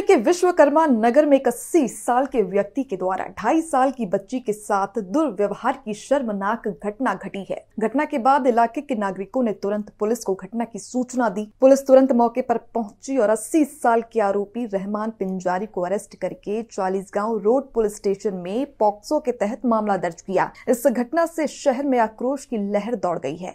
जिले के विश्वकर्मा नगर में एक 80 साल के व्यक्ति के द्वारा 2.5 साल की बच्ची के साथ दुर्व्यवहार की शर्मनाक घटना घटी है। घटना के बाद इलाके के नागरिकों ने तुरंत पुलिस को घटना की सूचना दी। पुलिस तुरंत मौके पर पहुंची और 80 साल के आरोपी रहमान पिंजारी को अरेस्ट करके 40 गांव रोड पुलिस स्टेशन में पॉक्सो के तहत मामला दर्ज किया। इस घटना से शहर में आक्रोश की लहर दौड़ गई है।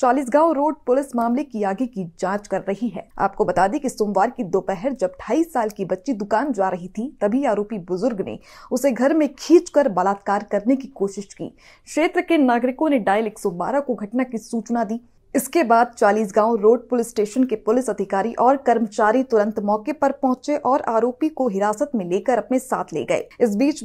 40 गांव रोड पुलिस मामले की आगे की जाँच कर रही है। आपको बता दें कि सोमवार की दोपहर जब 2.5 साल की बच्ची दुकान जा रही थी, तभी आरोपी बुजुर्ग ने उसे घर में खींचकर बलात्कार करने की कोशिश की। क्षेत्र के नागरिकों ने डायल 112 को घटना की सूचना दी। इसके बाद 40 गांव रोड पुलिस स्टेशन के पुलिस अधिकारी और कर्मचारी तुरंत मौके पर पहुंचे और आरोपी को हिरासत में लेकर अपने साथ ले गए। इस बीच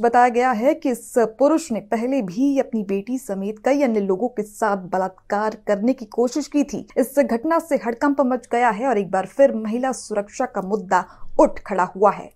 बताया गया है कि इस पुरुष ने पहले भी अपनी बेटी समेत कई अन्य लोगों के साथ बलात्कार करने की कोशिश की थी। इस घटना से हड़कंप मच गया है और एक बार फिर महिला सुरक्षा का मुद्दा उठ खड़ा हुआ है।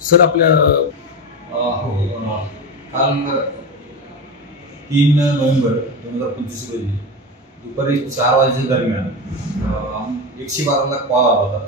सर, आपल्या काल 3 नोव्हेंबर 2025 रोजी दुपारी 4 वाजेच्या दरम्यान 112ला कॉल आला होता।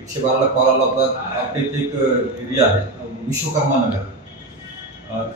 112ला कॉल आला होता। आपल्या इथे एक एरिया आहे विश्वकर्मा नगर,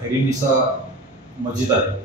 खैरीनिसा मस्जिद आहे,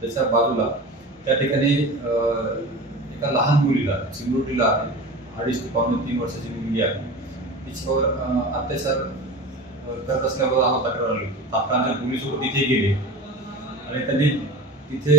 त्याच्या बाजूला त्या ठिकाणी एका लहान मुलीला चिमुरडीला 2.5 ते 3 वर्षाची मुलगी आहे, तिच्यावर अत्याचार करत असल्यावर आम्हाला तक्रार आली। तात्काळ पोलीस तिथे गेले आणि त्यांनी तिथे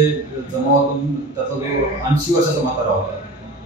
जमावातून त्याचा जो 80 वर्षाचा म्हातारा होता,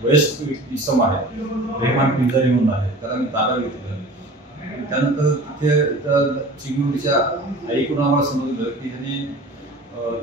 वयस्क इसम आहे, रहमान पिंजारी म्हणून आहे, त्याला मी ताब्यात घेतलं। त्यानंतर तिथे चिमुरडीच्या आईकडून आम्हाला समजलं की ह्यांनी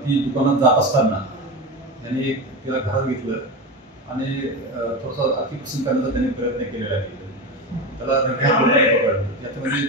ती दुकानात जात असताना त्यांनी तिला घरात घेतलं आणि थोडासा अतिप्रसंग करण्याचा त्यांनी प्रयत्न केलेला आहे। त्याला पकडलं। याच्यामध्ये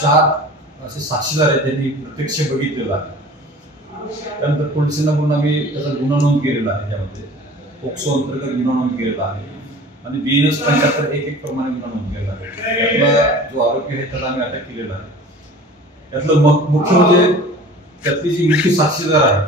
4 असे साक्षीदार आहेत, त्यांनी प्रत्यक्ष बघितलेलं आहे। त्यानंतर पोलिसांना म्हणून आम्ही त्याचा गुन्हा नोंद केलेला आहे। त्यामध्ये पोक्सो अंतर्गत गुन्हा नोंद केलेला आहे आणि BNS 75-1 प्रमाणे गुन्हा नोंद केलेला आहे। यातला जो आरोपी आहे त्याला आम्ही अटक केलेला आहे। यातलं मुख्य म्हणजे त्यातली जी मुख्य साक्षीदार आहे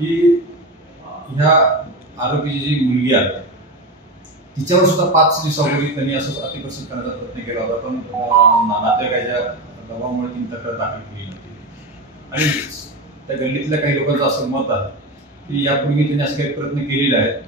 ही ह्या आरोपीची जी मुलगी आहे, तिच्यावर सुद्धा 5 दिवसापूर्वी त्यांनी असं अतिप्रसंग करण्याचा प्रयत्न केला होता, पण नातेवाईकाच्या दबावामुळे तिने तक्रार दाखल केली नव्हती। आणि त्या गल्लीतल्या काही लोकांचं असं मत आहे की यापूर्वी त्यांनी असे काही प्रयत्न केलेले आहेत,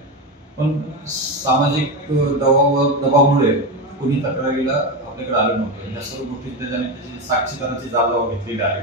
पण सामाजिक दबावामुळे कोणी तक्रारीला आपल्याकडे आलं नव्हतं। या सर्व गोष्टी त्याच्याने त्याची साक्षीदाराची जागा घेतलेली आहे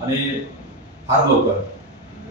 आणि फार लवकर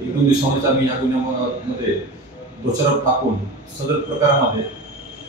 1-2 दिवसांमध्ये आम्ही या गुन्ह्यामध्ये दोषारोप टाकून सदर प्रकारामध्ये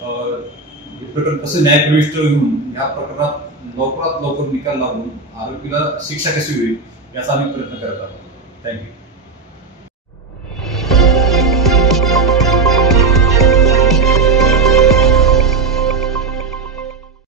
प्रकरण कसे न्यायप्रविष्ट होऊन या प्रकरणात लवकरात लवकर निकाल लागून आरोपीला शिक्षा कशी होईल याचा आम्ही प्रयत्न करत आहोत। थँक्यू।